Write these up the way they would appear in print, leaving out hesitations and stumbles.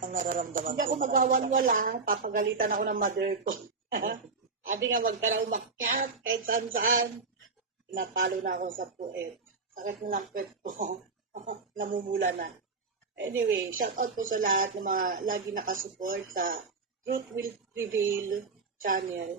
Ang nararamdaman Hindi ako ko, magwawan-wala, papagalitan ako ng mother ko. Sabi nga, wag ka na umakyat kahit saan-saan. Napalo na ako sa puwet. Sakit na ng puwet ko. Namumula na. Anyway, shout out po sa lahat ng mga lagi nakasupport sa Truth Will Prevail channel.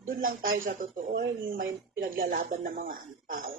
Doon lang tayo sa totoo, yung may pinaglalaban ng mga tao.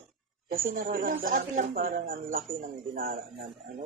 kasi Yun lang sa nararamdaman atin ko lang. parang ang laki ng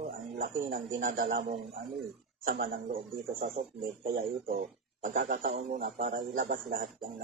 ang laki ng dinadala mong sama ng loob dito sa Soplet. Kaya ito, pagkakataon mo na para ilabas lahat yung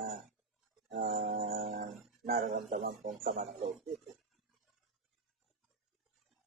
nararamdaman kong sama ng loob dito.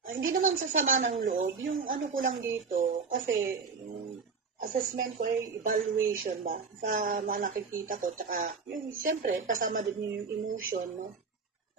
Hindi naman sa sama ng loob. Yung ano ko lang dito, kasi yung assessment ko ay evaluation ba sa mga nakikita ko. Tsaka yung siyempre kasama din yung emotion, no?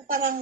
Parang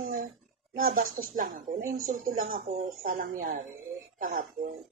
nabastos lang ako, na-insulto lang ako sa nangyari kahapon.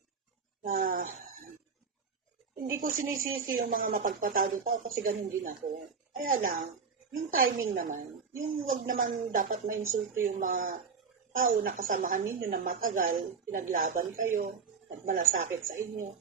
Na hindi ko sinisisi yung mga mapagpatado tao kasi ganun din ako. Kaya lang, yung timing naman, yung wag naman dapat ma-insulto yung mga tao na kasamahan ninyo na matagal, pinaglaban kayo, at malasakit sa inyo.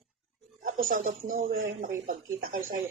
Tapos out of nowhere, makipagkita kayo sa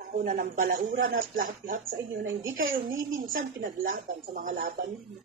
tao na ng balahura na at lahat-lahat sa inyo na hindi kayo ni minsan pinaglaban sa mga laban ninyo.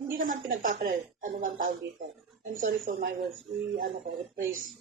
Hindi naman pinagpapalit, ano man tawag dito. I'm sorry for my words, rephrase.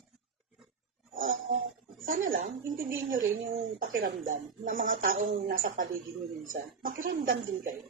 Sana lang, intindihin nyo rin yung pakiramdam ng mga taong nasa paligid nyo minsan. Makiramdam din kayo.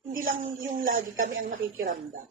Hindi lang yung lagi kami ang nakikiramdam.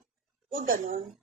Huwag ganon.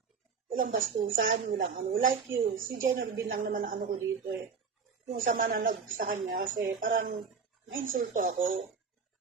Walang bastusan, walang ano. Like you, si Jenner din lang naman ang ano ko dito eh. Yung sama na sa kanya kasi parang na-insulto ako.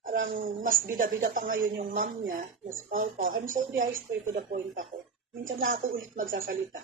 Parang mas bida-bida pa ngayon yung mom niya, mas Pau. I'm sorry, I straight to the point ako. Minsan na ako ulit magsasalita.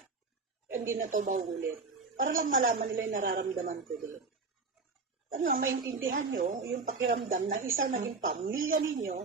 Hindi na to mauulit. Para lang malaman nila yung nararamdaman ko din. Ano lang, maintindihan nyo yung pakiramdam na isang naging pamilya ninyo.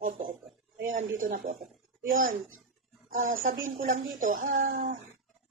Opo. Ayan, dito na po ako. Yun, sabihin ko lang dito,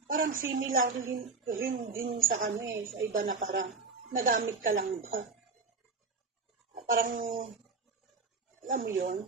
parang similar rin din sa sa iba na parang nagamit ka lang ba? Parang, alam mo yun,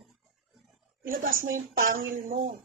ilabas mo yung pangil mo.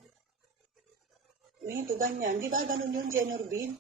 Ito ganyan. Di ba ganun yun, Jenner Bean?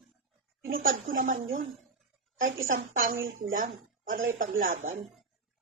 Pinutad ko naman yun. Kahit isang pangil ko lang para ipaglaban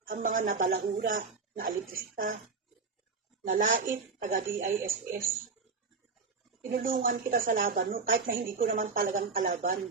ang mga nabalahura, na alitrista, nalait, taga-DISS. Tinulungan kita sa laban no, kahit na hindi ko naman talagang kalaban.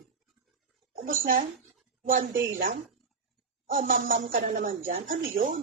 Tapos na, one day lang, mam-mam ka na naman dyan. Ano yun?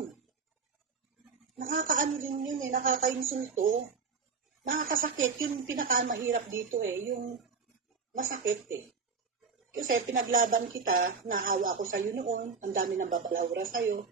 Nakakaano din yun eh, nakaka-insulto. Nakakasakit, yung pinakamahirap dito eh, yung masakit eh. Kasi pinaglaban kita, naawa ako sa'yo noon, ang dami ng babalawra sa'yo.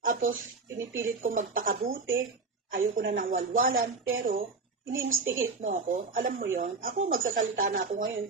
Tapos, pinipilit ko magpakabuti, ayaw ko na ng walwalan, pero ini-instigate mo ako, alam mo yon, ako magsasalita na ako ngayon.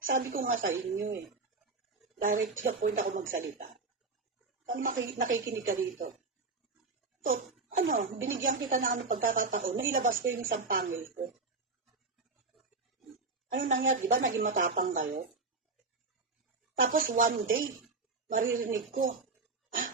Sabi ko nga sa inyo eh, direct to the point ako magsalita. Saan nakikinig ka dito? So, binigyan kita na pagkakataon na ilabas ko yung isang pangil ko. Ano nangyari? Di ba naging matapang kayo? Tapos one day, maririnig ko,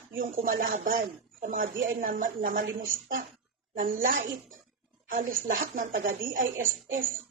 yung kumalaban sa mga DI na malimusta, ng lait, halos lahat ng taga-DISS.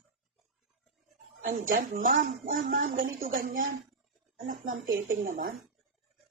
Andyan, ma'am, ganito, ganyan. Anak ng teteng naman.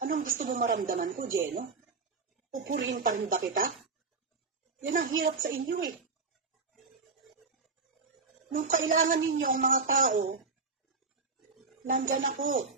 Anong gusto mo maramdaman ko, Jeno? Pupurihin pa rin ba kita? Yan ang hirap sa inyo eh. Nung kailangan ninyo ang mga tao, nandyan ako.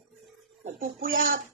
Nagpupuyat.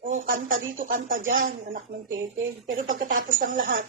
O kanta dito, kanta dyan, anak ng tete. Pero pagkatapos ng lahat,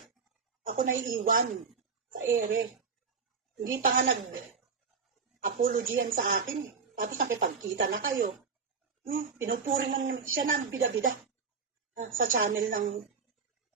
ako naiiwan sa ere. Hindi pa nga nag-apology yan sa akin. Tapos nakipagkita na kayo. Pinupuri siya ng bida-bida sa channel ng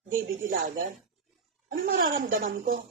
David Ilagan. Ano mararamdaman ko?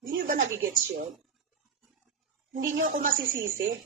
Hindi niyo ba nagigets yun? Hindi niyo ako masisisi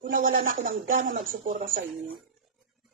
kung nawalan ako ng gana magsuporta sa inyo.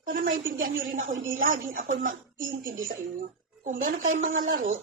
Para maintindihan niyo rin ako, hindi laging ako mag-iintindi sa inyo. Kung meron kayong mga laro,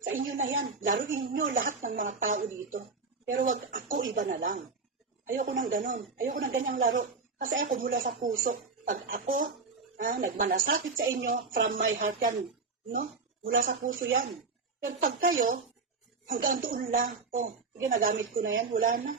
sa inyo na yan. Laruin niyo lahat ng mga tao dito. Pero wag ako, iba na lang. Ayoko nang ganon. Ayoko nang ganyang laro. Kasi ako mula sa puso. Pag ako, nagmanasakit sa inyo, from my heart yan. No? Mula sa puso yan. Pero pag kayo, Hanggang doon lang. Oh, sige, nagamit ko na yan. Wala na.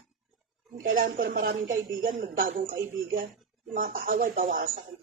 Kailangan ko ng maraming kaibigan, magbagong kaibigan. Yung mga kaaway, bawasan.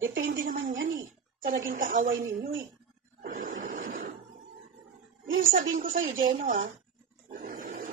Depende naman yan eh. Sa naging kaaway ninyo eh. Yung sabihin ko sa'yo, Jeno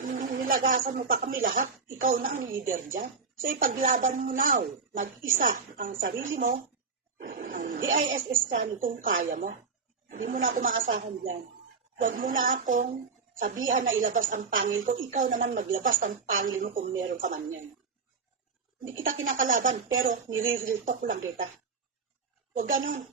nilagasan mo pa kami lahat. Ikaw na ang leader dyan. So ipaglaban mo na, mag-isa ang sarili mo, ang DISS dyan, itong kaya mo. Hindi mo na ako maasahan dyan. Huwag mo na akong sabihan na ilabas ang pangil ko. Ikaw naman maglabas ang pangil mo kung meron ka man yan. Hindi kita kinakalaban, pero nire-real talk lang kita. Huwag ganun.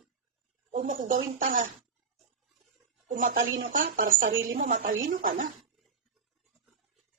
Huwag mo ko gawin tanga. Kung matalino ka, para sa sarili mo, matalino ka na.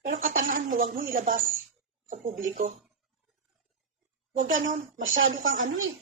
Pero katangahan mo, huwag mo ilabas sa publiko. Huwag ganun. Masyado kang ano eh.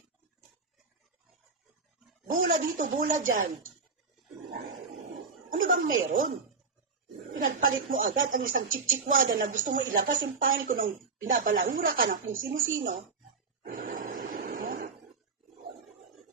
Bola dito, bola dyan. Ano bang meron? Pinagpalit mo agad ang isang chik-chikwada na gusto mo ilabas yung pangil ko nung binabalahura ka ng kung sino-sino.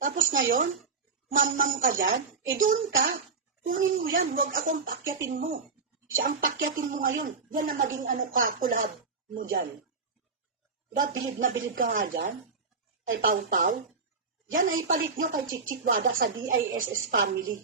Tapos ngayon, mamam ka dyan, doon ka. Kunin mo yan, huwag akong pakyatin mo. Siya ang pakyatin mo ngayon. Yan na maging kulab mo dyan. Diba, bilib na bilib ka nga dyan? Ay pau-pau. Yan ay palit nyo kay Chik-Chikwada sa DISS family.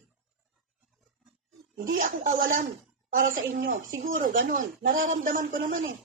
Hindi ako kawalan para sa inyo. Siguro, ganun. Nararamdaman ko naman eh.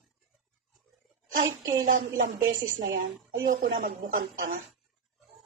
Kahit kailan, ilang beses na yan, ayoko na magmukhang tanga.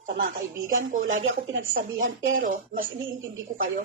Sa mga kaibigan ko, lagi ako pinagsasabihan, pero mas iniintindi ko kayo.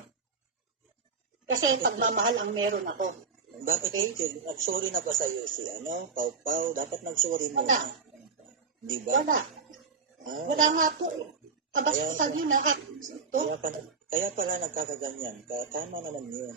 Kasi pagmamahal ang meron ako. Bakit okay? Nag-sorry na ba sa'yo si Pau-Pau? Dapat nag-sorry mo na. Di ba? Wala. Wala nga po. Kabastusan yun na. Kaya pala nagkakaganyan. Tama naman yun.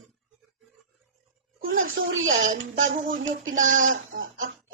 Kung nag-sorry yan, bago ko nyo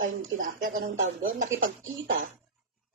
anong tawag doon, nakipagkita,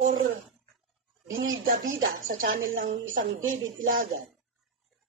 or binida-bida sa channel ng isang David Ilagan,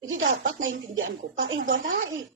hindi dapat naintindihan ko pa. Wala eh.